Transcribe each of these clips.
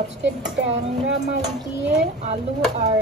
আজকে ট্যাংরা মাছ দিয়ে আলু আর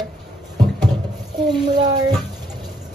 কুমড়ার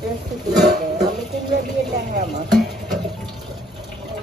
রেসিপি হবে। আলু কুমড়া দিয়ে ট্যাংরা মাছ।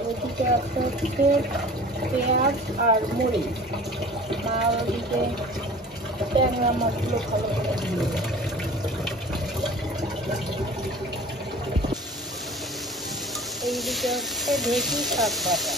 ওদিকে একটা হচ্ছে পেঁয়াজ আর মরিচ। আর ওদিকে ট্যাংরা মাছগুলো ভালো করে দিয়ে এইদিকে হচ্ছে ঢেঁকি শাক ভাজা।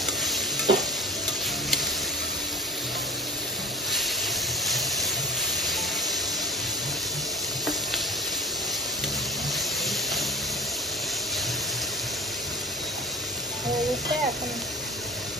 হয়ে গেছে, এখন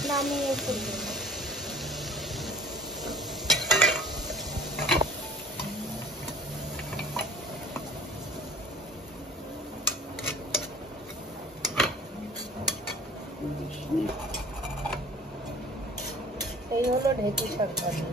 নামিয়ে ফেলবো। এই হলো ঢেঁকি শাক ভাজা।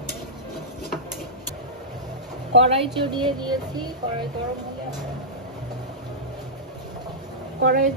কড়াই চড়িয়ে দিয়েছি, কড়াই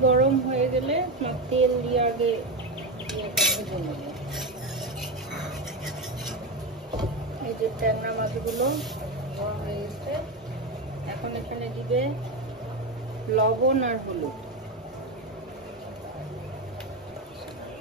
গরম হয়ে গেলে তেল দিয়ে আগে ভেজে নেব। এই যে ট্যাংরা মাছগুলো গরম হয়ে গেছে, এখন এখানে দিবে লবণ আর হলুদ।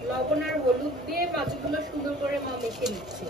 লবণ আর হলুদ দিয়ে মাছগুলো সুন্দর করে মেখে নিচ্ছে।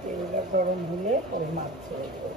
তেলটা গরম হলে ওই মাছ ছেড়ে দেবো।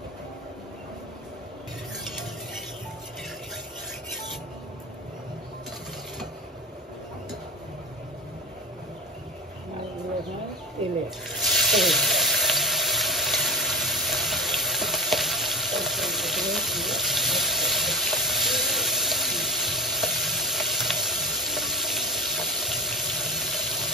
তেলে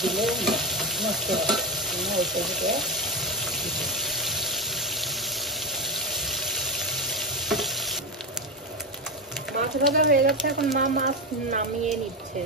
দিলে নষ্ট হয় মাছ ভাজা হয়ে যাচ্ছে। এখন মা মাছ নামিয়ে নিচ্ছে।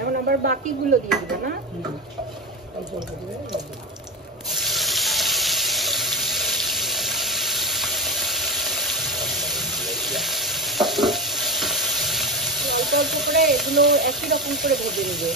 এখন আবার বাকিগুলো দিয়ে দিবে না? অল্প অল্প করে এগুলো একই রকম করে ভেজে নেবে।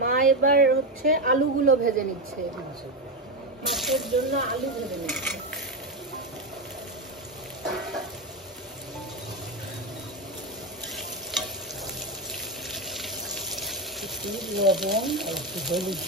মা এবার হচ্ছে আলুগুলো ভেজে নিচ্ছে। মাছের জন্য আলু ভেজে নিচ্ছে। লবণ আর একটু হলুদ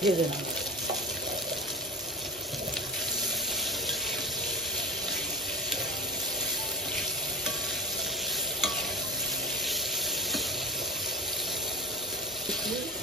ভেজে নেব।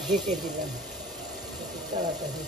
ঢেকে দিলাম তাড়াতাড়ি।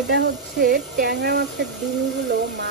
এটা হচ্ছে ট্যাংরা মাছের ডিমগুলো মা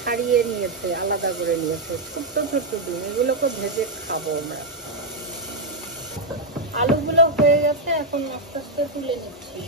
ছাড়িয়ে নিয়েছে, আলাদা করে নিয়েছে। ছোট্ট ছোট্ট ডিম, এগুলোকে ভেজে খাবো আমরা। আলুগুলো হয়ে গেছে, এখন আস্তে আস্তে তুলে নিচ্ছি।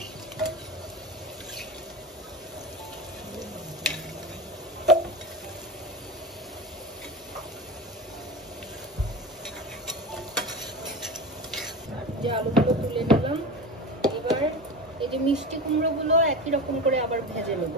যে আলুগুলো তুলে নিলাম, এবার এই যে মিষ্টি কুমড়ো গুলো একই রকম করে আবার ভেজে নেব।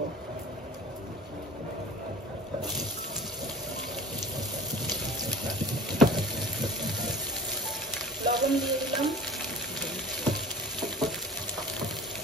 লবণ দিয়ে দিলাম,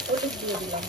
হলুদ দিয়ে দিলাম।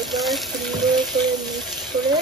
এবার সুন্দর করে মিক্স করে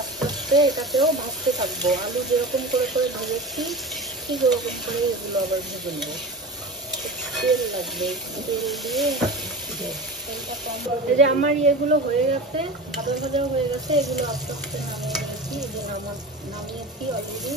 আস্তে আস্তে এটাতেও ভাজতে থাকবো। আলু যেরকম করে করে ভেজেছি ঠিক ওরকম করে এগুলো আবার ভেজে নেবো। তেল লাগবে, তেল দিয়ে এই যে আমার ইয়েগুলো হয়ে গেছে, ভাজা ভাজাও হয়ে গেছে। এগুলো আস্তে আস্তে নামিয়ে নিয়েছি। এই যে নামিয়েছি অলরেডি,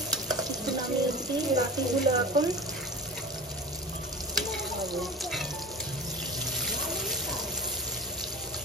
কিছু নামিয়েছি। বাকিগুলো এখন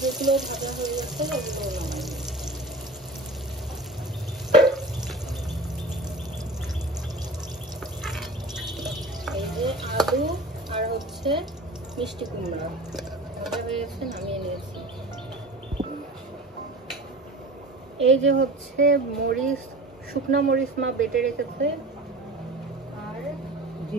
যেগুলো ভাজা হয়ে গেছে ওগুলো নামাই। এই যে আলু আর হচ্ছে মিষ্টি কুমড়া ভাজা হয়ে গেছে, নামিয়ে নিয়েছি। এই যে হচ্ছে মরিচ, শুকনা মরিচ মা বেটে রেখেছে, আর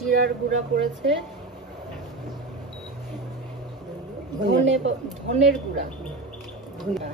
জিরার গুঁড়া পড়েছে, ধনের গুঁড়া,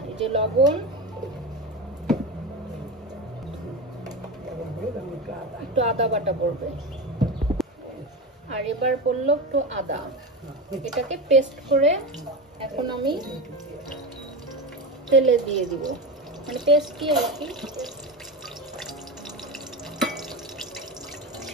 এই যে লবণ, একটু আদা বাটা পড়বে, আর এবার পড়লো একটু আদা। এটাকে পেস্ট করে এখন আমি তেলে দিয়ে দিব, মানে পেস্ট কি আর কি।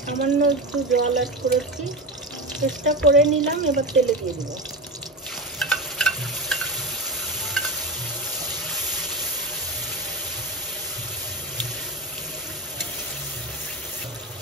সামান্য একটু জল অ্যাড করেছি, পেস্টটা করে নিলাম, এবার তেলে দিয়ে দিব।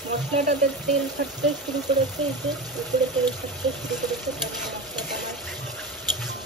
মশলাটাতে তেল ছাড়তে শুরু করেছে, এই যে উপরে তেল ছাড়তে শুরু করেছে, মশলাটা আমার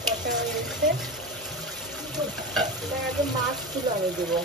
কষা হয়ে গেছে। এবার আগে মাছগুলো আমি দেবো,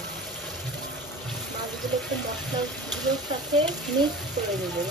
মাছগুলো একটু মশলাগুলোর সাথে মিক্স করে দেবো,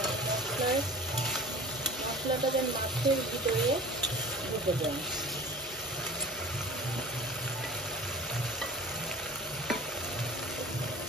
মশলাটা যেন মাছের ভিতরে ঢুকে যায়।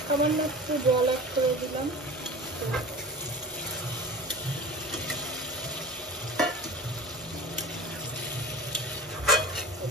সামান্য একটু জল অ্যাড করে দিলাম,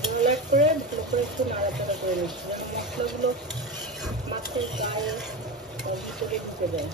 জল অ্যাড করে ভালো করে একটু নাড়াচাড়া করে নিচ্ছি যেন মশলাগুলো মাছের গায়ে ভিতরে ঢুকে যায়।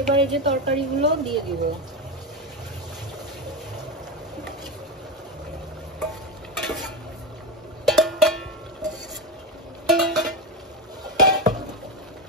এবার এই যে তরকারিগুলো দিয়ে দিব।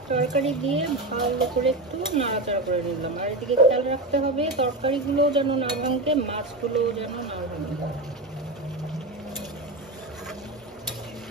তরকারি দিয়ে ভালো করে একটু নাড়াচাড়া করে নিলাম, আর এদিকে খেয়াল রাখতে হবে তরকারিগুলো যেন না ভাঙে, মাছগুলো যেন না ভাঙে।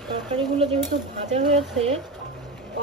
তরকারিগুলো যেহেতু ভাজা হয়েছে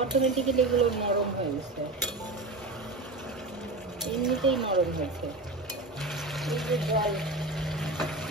অটোমেটিক্যালি এগুলো নরম হয়ে গেছে, এমনিতেই নরম হয়েছে। এই যে জল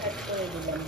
অ্যাড করে দিলাম,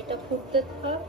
এটা ফুটতে থাক।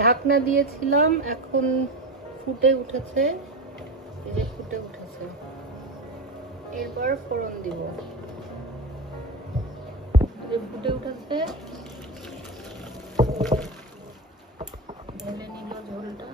ঢাকনা দিয়েছিলাম, এখন ফুটে উঠেছে, এই যে ফুটে উঠেছে। এরপর ফোড়ন দিব, ফুটে উঠেছে, ঢেলে নিল ঝোলটা,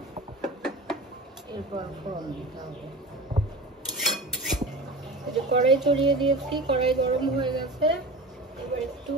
এরপর ফোড়ন দিতে হবে। এই যে কড়াই চড়িয়ে দিয়েছি, কড়াই গরম হয়ে গেছে। এবার একটু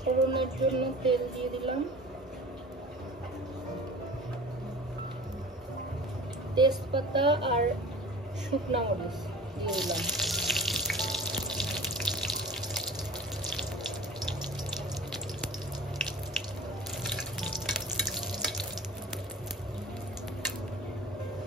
ফোড়নের জন্য তেল দিয়ে দিলাম, তেজপাতা আর শুকনা মরিচ দিয়ে দিলাম।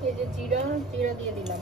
এই যে জিরা দিয়ে দিলাম,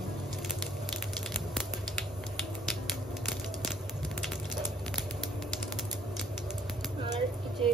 আর এই যে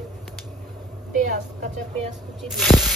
পেঁয়াজ, কাঁচা পেঁয়াজ কুচি দিয়ে দিলাম।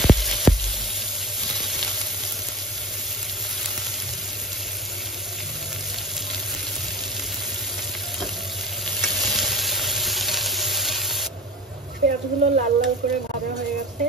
পেঁয়াজগুলো লাল লাল করে ভাজা হয়ে গেছে।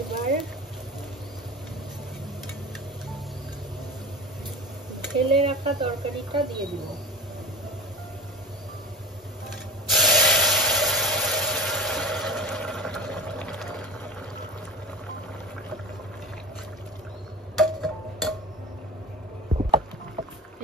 এবার ফেলে রাখা তরকারিটা দিয়ে দিব।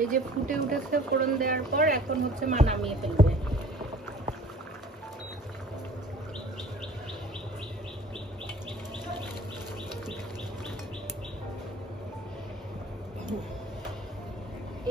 এই যে ফুটে উঠেছে ফোড়ন দেওয়ার পর, এখন হচ্ছে মা নামিয়ে ফেলবে।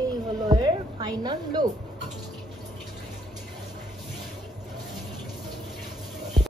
এই হলো এর ফাইনাল লুক।